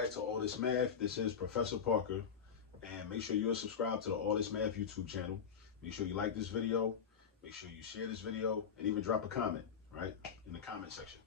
back to All This Math. This is Professor Parker, and make sure you're subscribed to the All This Math YouTube channel. Make sure you like this video, make sure you share this video, and even drop a comment, right, in the comment section.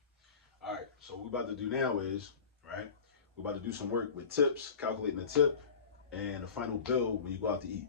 All right, so what we're about to do now is, right, we're about to do some work with tips, calculating the tip, and the final bill when you go out to eat.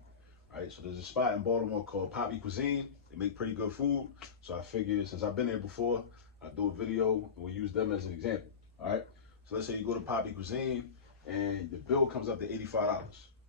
All right, so there's a spot in Baltimore called Papi Cuisine. They make pretty good food, so I figured since I've been there before, I'll do a video and we'll use them as an example. All right, so let's say you go to Papi Cuisine and the bill comes up to $85. All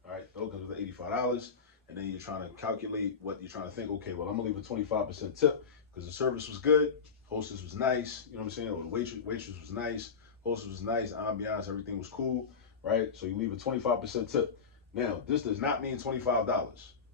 right, bill comes up to $85, and then you're trying to calculate what you're trying to think. Okay, well, I'm gonna leave a 25% tip because the service was good, hostess was nice, you know what I'm saying, or the waitress was nice, hostess was nice, ambiance, everything was cool, right? So you leave a 25% tip. Now, this does not mean $25.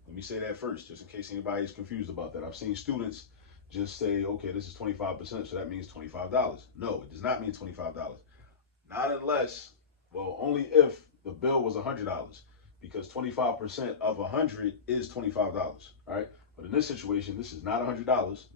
Let me say that first, just in case anybody is confused about that. I've seen students just say, okay, this is 25%, so that means $25. No, it does not mean $25. Not unless, well, only if the bill was $100, because 25% of 100 is $25, all right? But in this situation, this is not $100,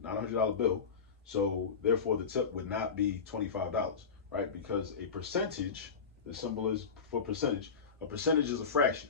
not a $100 bill, so therefore the tip would not be $25, right? Because a percentage, the symbol is for percentage, a percentage is a fraction,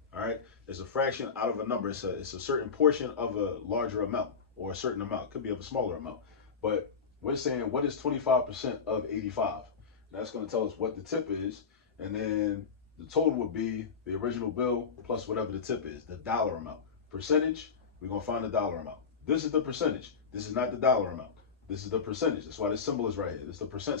all right? It's a fraction out of a number. It's a certain portion of a larger amount, or a certain amount. It could be of a smaller amount. But we're saying, what is 25% of 85? That's going to tell us what the tip is, and then the total would be the original bill plus whatever the tip is, the dollar amount. Percentage, we're going to find the dollar amount. This is the percentage. This is not the dollar amount. This is the percentage. That's why this symbol is right here. This is the percent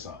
sign.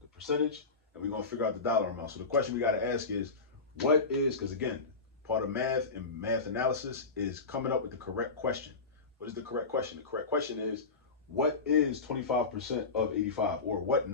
The percentage, and we're going to figure out the dollar amount. So the question we got to ask is, what is, because again, part of math and math analysis is coming up with the correct question. What is the correct question? The correct question is, what is 25% of 85? Or what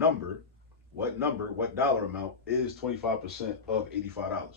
dollar amount is 25% of $85?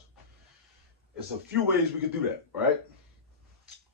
It's a few ways we could do that, right?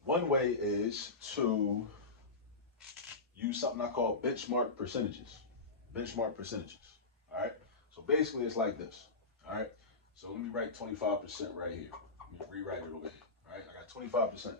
One way is to use something I call benchmark percentages. Benchmark percentages, all right? So basically it's like this, all right? So let me write 25% right here. Let me rewrite it over here, all right? I got 25%.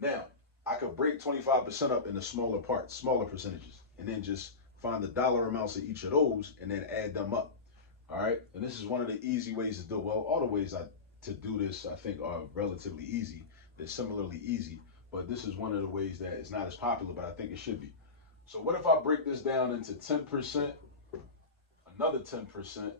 Now, I could break 25% up into smaller parts, smaller percentages, and then just find the dollar amounts of each of those and then add them up. All right. And this is one of the easy ways to do it. Well, all the ways to do this, I think, are relatively easy. They're similarly easy, but this is one of the ways that it's not as popular, but I think it should be. So what if I break this down into 10%, another 10%, and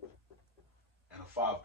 a 5%?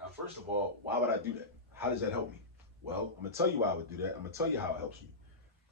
Now, first of all, why would I do that? How does that help me? Well, I'm going to tell you why I would do that. I'm going to tell you how it helps me.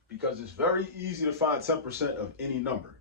Because it's very easy to find 10% of any number.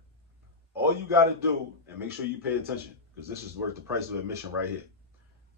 All you got to do, and make sure you pay attention, because this is worth the price of admission right here.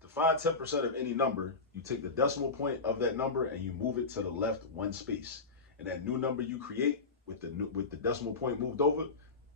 To find 10% of any number, you take the decimal point of that number and you move it to the left one space. And that new number you create with the decimal point moved over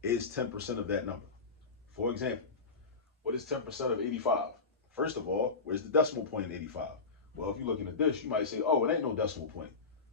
is 10% of that number. For example, what is 10% of 85? First of all, where's the decimal point in 85? Well, if you're looking at this, you might say, oh, it ain't no decimal point.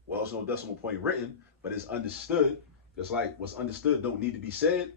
Well, it's no decimal point written, but it's understood. Just like what's understood don't need to be said.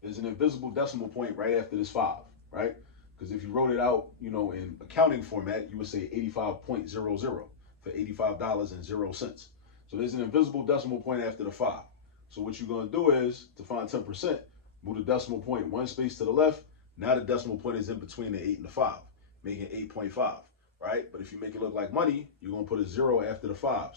There's an invisible decimal point right after this 5, right? Because if you wrote it out, you know, in accounting format, you would say 85.00 for $85.00. So there's an invisible decimal point after the 5. So what you're going to do is, to find 10%, move the decimal point one space to the left. Now the decimal point is in between the 8 and the 5, making 8.5. Right? But if you make it look like money, you're going to put a 0 after the 5.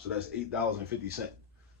So that's $8.50.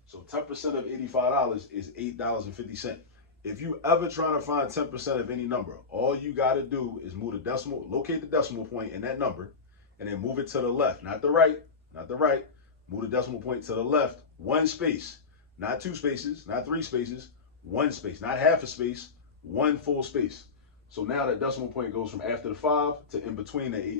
So 10% of $85 is $8.50. If you ever trying to find 10% of any number, all you got to do is move the decimal, locate the decimal point in that number, and then move it to the left, not the right, not the right. Move the decimal point to the left, one space, not 2 spaces, not 3 spaces, one space, not half a space, one full space. So now that decimal point goes from after the 5 to in between the 8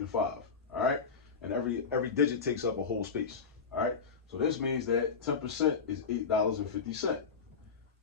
and 5. All right, and every digit takes up a whole space. All right, so this means that 10% is $8.50.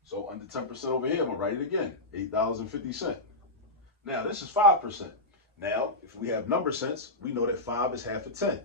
So under 10% over here, I'm gonna write it again, $8.50. Now this is 5%. Now, if we have number sense, we know that 5 is half of 10.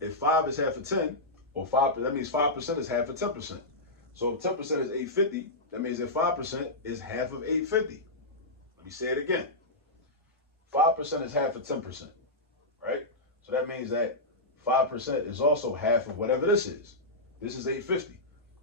If 5 is half of 10, or 5, that means 5% is half of 10%. So if 10% is $8.50, that means that 5% is half of $8.50. Let me say it again. 5% is half of 10%, right? So that means that 5% is also half of whatever this is. This is $8.50.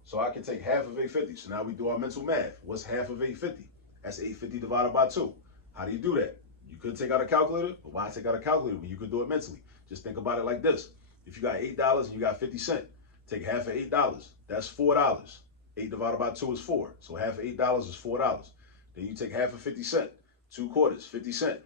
So I can take half of $8.50. So now we do our mental math. What's half of $8.50? That's $8.50 divided by 2. How do you do that? You could take out a calculator, but why take out a calculator when you could do it mentally? Just think about it like this. If you got $8 and you got 50 cents, take half of $8. That's $4. 8 divided by 2 is 4. So half of $8 is $4. Then you take half of 50 cents, 2 quarters, 50 cents.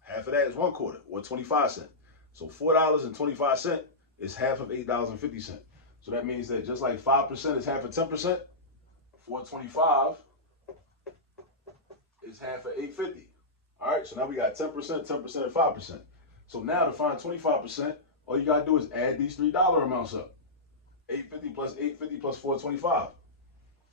Half of that is 1 quarter, or 25 cents. So $4.25 is half of $8.50. So that means that just like 5% is half of 10%, 425 is half of 850. All right, so now we got 10%, 10%, and 5%. So now to find 25%, all you gotta do is add these $3 amounts up. 850 plus 850 plus 425.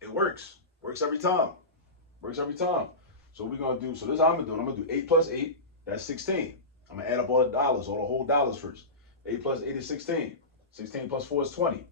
It works. Works every time. Works every time. So we're gonna do, so this is how I'm gonna do it. I'm gonna do 8 plus 8, that's 16. I'm gonna add up all the dollars, all the whole dollars first. 8 plus 8 is 16. 16 plus 4 is 20.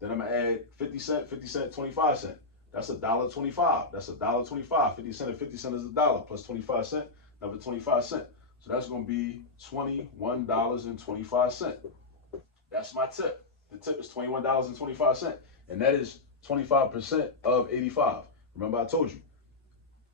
Then I'm gonna add 50 cent, 50 cent, 25 cent. That's $1.25. That's $1.25. 50 cent and 50 cent is $1 plus 25 cent, another 25 cent. So that's gonna be $21.25. That's my tip. The tip is $21.25. And that is 25% of 85. Remember I told you,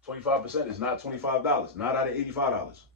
25% is not $25, not out of $85.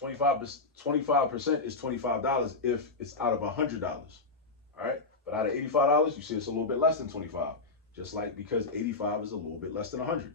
25% is $25 if it's out of $100. All right, but out of $85, you see it's a little bit less than 25. Just like because 85 is a little bit less than 100.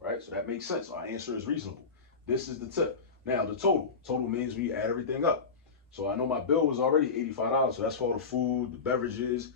Right, so that makes sense. Our answer is reasonable. This is the tip. Now the total. Total means we add everything up. So I know my bill was already $85, so that's for all the food, the beverages,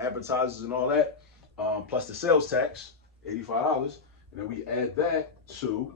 appetizers, and all that, plus the sales tax, $85, and then we add that to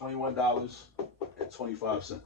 $21.25.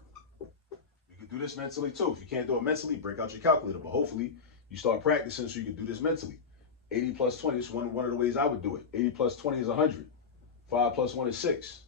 You can do this mentally too. If you can't do it mentally, break out your calculator. But hopefully you start practicing so you can do this mentally. 80 plus 20 is one of the ways I would do it. 80 plus 20 is 100. 5 plus 1 is 6.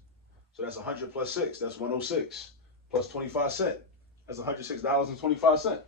So that's 100 plus 6. That's 106. Plus 25 cents. That's $106.25.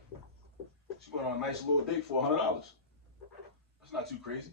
She went on a nice little date for $100. That's not too crazy.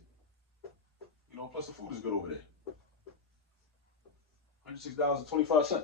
You know, plus the food is good over there. $106.25.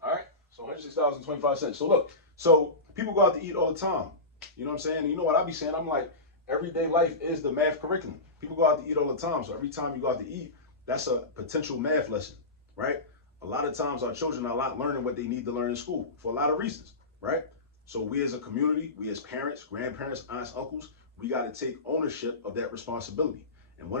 All right, so $106.25. So look, so people go out to eat all the time. You know what I'm saying? And you know what I be saying? I'm like, everyday life is the math curriculum. People go out to eat all the time. So every time you go out to eat, that's a potential math lesson, right? A lot of times our children are not learning what they need to learn in school for a lot of reasons, right? So we as a community, we as parents, grandparents, aunts, uncles, we got to take ownership of that responsibility. And one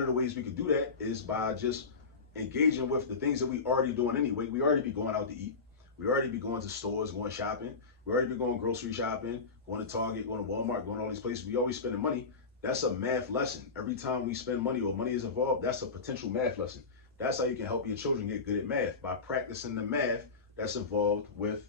of the ways we could do that is by just engaging with the things that we already doing anyway. We already be going out to eat. We already be going to stores, going shopping. We already be going grocery shopping, going to Target, going to Walmart, going to all these places. We always spending money. That's a math lesson. Every time we spend money or money is involved, that's a potential math lesson. That's how you can help your children get good at math, by practicing the math that's involved with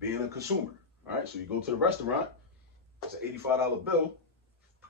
being a consumer. All right, so you go to the restaurant, it's an $85 bill,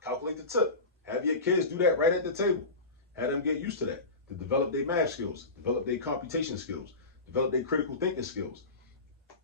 calculate the tip. Have your kids do that right at the table. Have them get used to that, to develop their math skills, develop their computation skills, develop their critical thinking skills.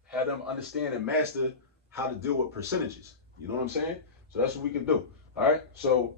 Have them understand and master how to deal with percentages. You know what I'm saying? So that's what we can do. All right, so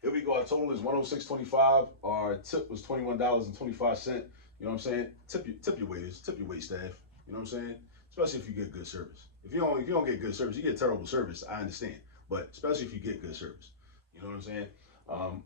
here we go. Our total is $106.25. Our tip was $21.25. You know what I'm saying? Tip your waiters, tip your wait staff. You know what I'm saying? Especially if you get good service. If you don't get good service, you get terrible service. I understand, but especially if you get good service. You know what I'm saying?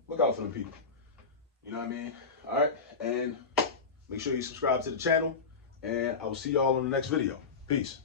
Look out for them people. You know what I mean? All right, and make sure you subscribe to the channel, and I will see y'all on the next video. Peace.